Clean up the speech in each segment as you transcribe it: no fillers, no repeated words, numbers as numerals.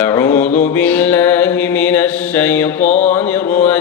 أعوذ بالله من الشيطان الرجيم.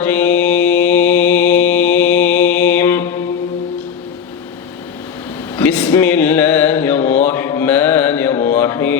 بسم الله الرحمن الرحيم.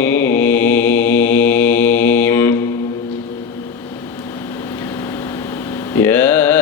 يا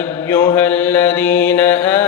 أيها الذين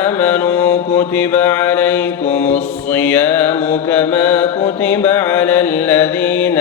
آمنوا كتب عليكم الصيام كما كتب على الذين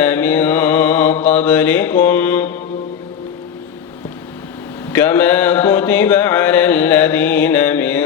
من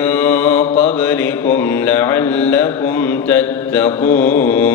قبلكم لعلكم تتقون.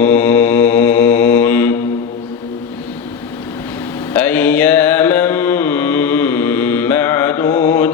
أياما معدودات،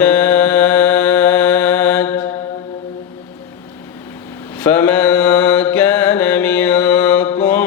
فمن كان منكم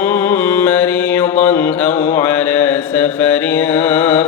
مريضا أو على سفر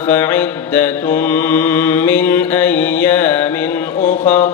فعدة من أيام أخر،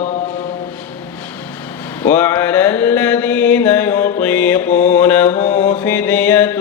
وعلى الذين يطيقونه فدية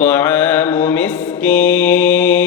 طعام مسكين،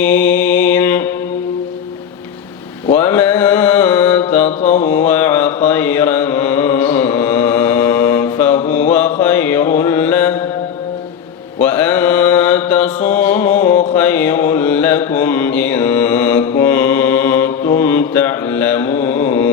ومن تطوع خيرا فهو خير له، وأن تصوموا خير لكم إن كنتم تعلمون.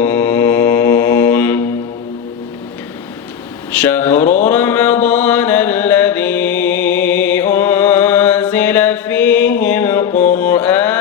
شهر رمضان الذي أنزل فيه القرآن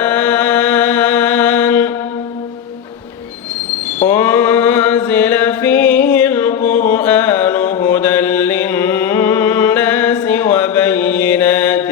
هدى للناس وبينات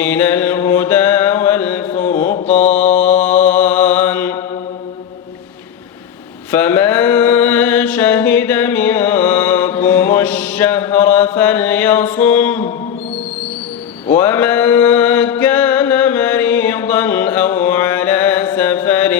من الهدى والفرقان، فمن شهد منكم الشهر فليصم، ومن كان مريضا أو على سفر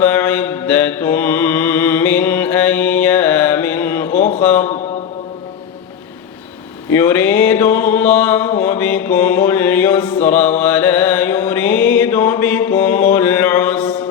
فعدة من أيام أخر، يريد الله بكم اليسر ولا يريد بكم العسر،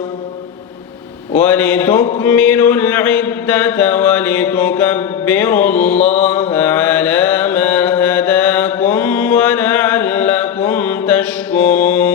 ولتكملوا العدة ولتكبروا الله على ما هداكم ولعلكم تشكرون.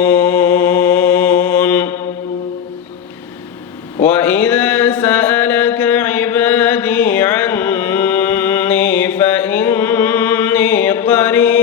وإذا سألك عبادي عني فإني قريب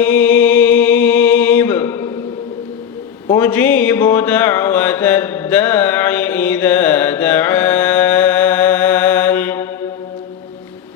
أجيب دعوة الداع إذا دعان،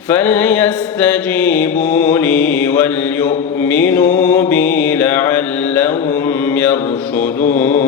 فليستجيبوا لي وليؤمنوا بي لعلهم يرشدون.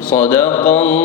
صدق الله.